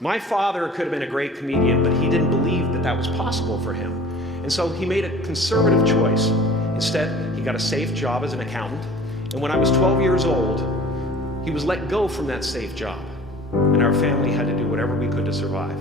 My father could have been a great comedian, but he didn't believe that that was possible for him. And so he made a conservative choice. Instead, he got a safe job as an accountant. And when I was 12 years old, he was let go from that safe job. And our family had to do whatever we could to survive.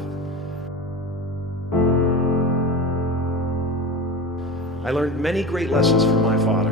I learned many great lessons from my father,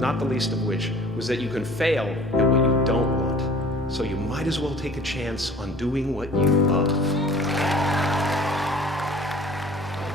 not the least of which was that you can fail at what you don't want. So you might as well take a chance on doing what you love.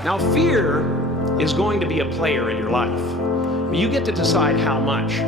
Now, fear is going to be a player in your life. You get to decide how much.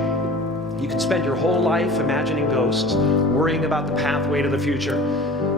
You can spend your whole life imagining ghosts, worrying about the pathway to the future,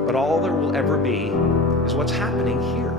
but all there will ever be is what's happening here,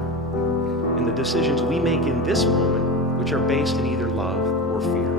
and the decisions we make in this moment, which are based in either love or fear.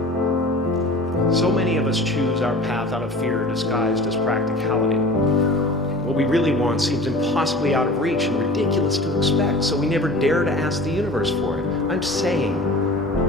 So many of us choose our path out of fear disguised as practicality. What we really want seems impossibly out of reach and ridiculous to expect, so we never dare to ask the universe for it. I'm saying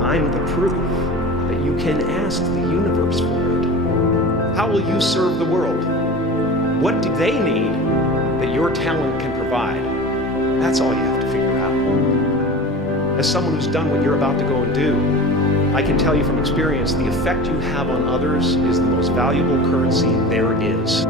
I'm the proof that you can ask the universe for it. How will you serve the world? What do they need that your talent can provide? That's all you have to figure out. As someone who's done what you're about to go and do, I can tell you from experience, the effect you have on others is the most valuable currency there is.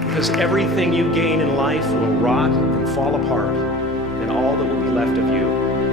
Because everything you gain in life will rot and fall apart, and all that will be left of you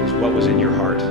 is what was in your heart.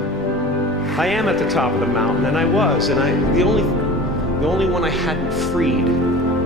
I am at the top of the mountain, and I was, and the only one I hadn't freed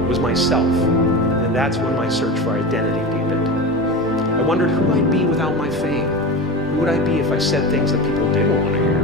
was myself, and that's when my search for identity deepened. I wondered who I'd be without my fame. Who would I be if I said things that people didn't want to hear?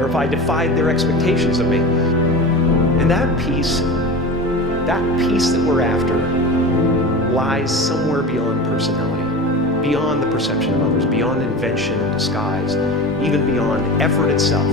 Or if I defied their expectations of me? And that peace that we're after lies somewhere beyond personality, beyond the perception of others, beyond invention and disguise, even beyond effort itself.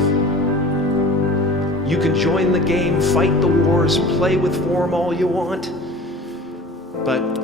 You can join the game, fight the wars, play with form all you want, but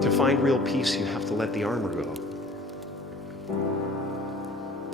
to find real peace, you have to let the armor go.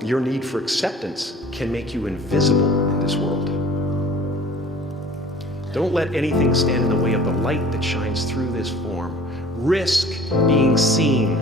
Your need for acceptance can make you invisible in this world. Don't let anything stand in the way of the light that shines through this form. Risk being seen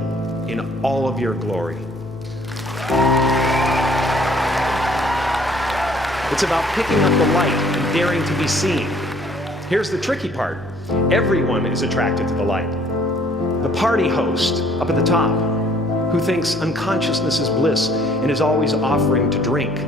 in all of your glory. It's about picking up the light and daring to be seen. Here's the tricky part. Everyone is attracted to the light. The party host up at the top, who thinks unconsciousness is bliss and is always offering to drink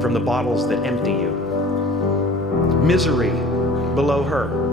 from the bottles that empty you. Misery below her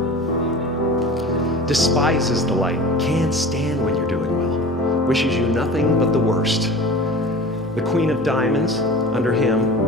despises the light, can't stand when you're doing well, wishes you nothing but the worst. The Queen of Diamonds, under him,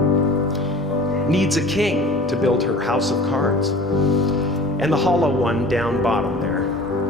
needs a king to build her house of cards. And the hollow one down bottom there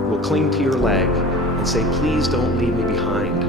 will cling to your leg and say, please don't leave me behind,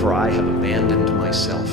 for I have abandoned myself.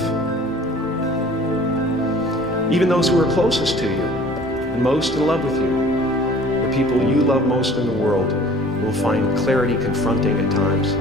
Even those who are closest to you and most in love with you, the people you love most in the world, will find clarity confronting at times.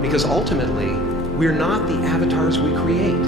Because ultimately, we're not the avatars we create.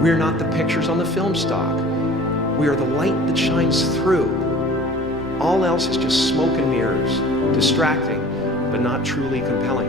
We're not the pictures on the film stock. We are the light that shines through. All else is just smoke and mirrors, distracting, but not truly compelling.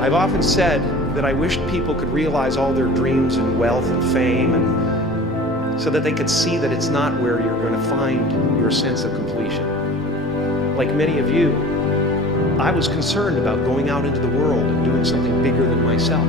I've often said that I wished people could realize all their dreams and wealth and fame, and so that they could see that it's not where you're going to find your sense of completion. Like many of you, I was concerned about going out into the world and doing something bigger than myself,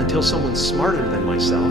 until someone smarter than myself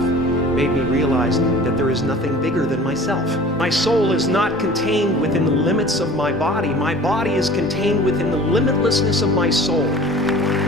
made me realize that there is nothing bigger than myself. My soul is not contained within the limits of my body. My body is contained within the limitlessness of my soul.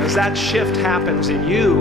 As that shift happens in you,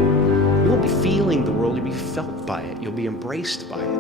you won't be feeling the world, you'll be felt by it. You'll be embraced by it.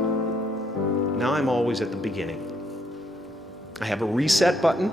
Now I'm always at the beginning. I have a reset button,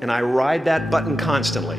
and I ride that button constantly.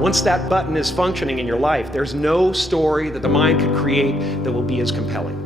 Once that button is functioning in your life, there's no story that the mind could create that will be as compelling.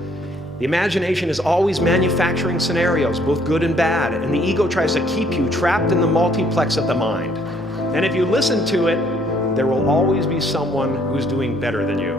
The imagination is always manufacturing scenarios, both good and bad, and the ego tries to keep you trapped in the multiplex of the mind. And if you listen to it, there will always be someone who's doing better than you.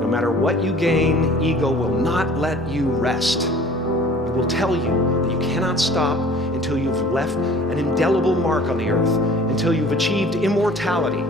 No matter what you gain, ego will not let you rest. It will tell you that you cannot stop until you've left an indelible mark on the earth, until you've achieved immortality.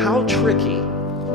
How tricky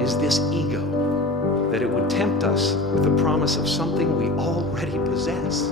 is this ego that it would tempt us with the promise of something we already possess?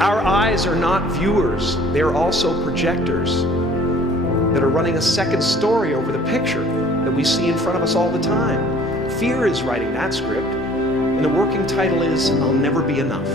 Our eyes are not viewers, they are also projectors that are running a second story over the picture that we see in front of us all the time. Fear is writing that script, and the working title is, I'll Never Be Enough.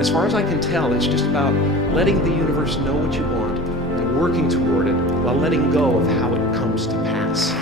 As far as I can tell, it's just about letting the universe know what you want and working toward it while letting go of how it comes to pass.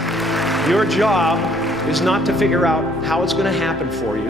Your job is not to figure out how it's going to happen for you,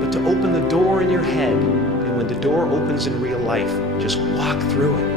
but to open the door in your head, and when the door opens in real life, just walk through it.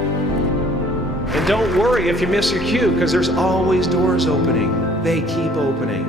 And don't worry if you miss your cue, because there's always doors opening. They keep opening.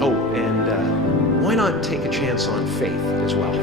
Oh, and why not take a chance on faith as well?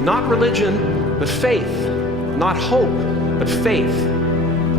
Not religion, but faith. Not hope, but faith.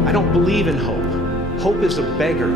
I don't believe in hope. Hope is a beggar.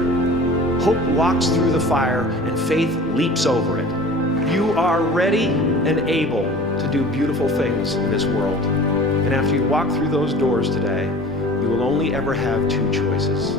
Hope walks through the fire, and faith leaps over it. You are ready and able to do beautiful things in this world. And after you walk through those doors today, you will only ever have two choices: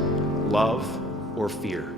love or fear.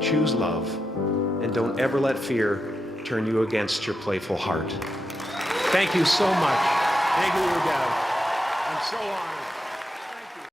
Choose love, and don't ever let fear turn you against your playful heart. Thank you so much. Thank you, Dad. I'm so honored.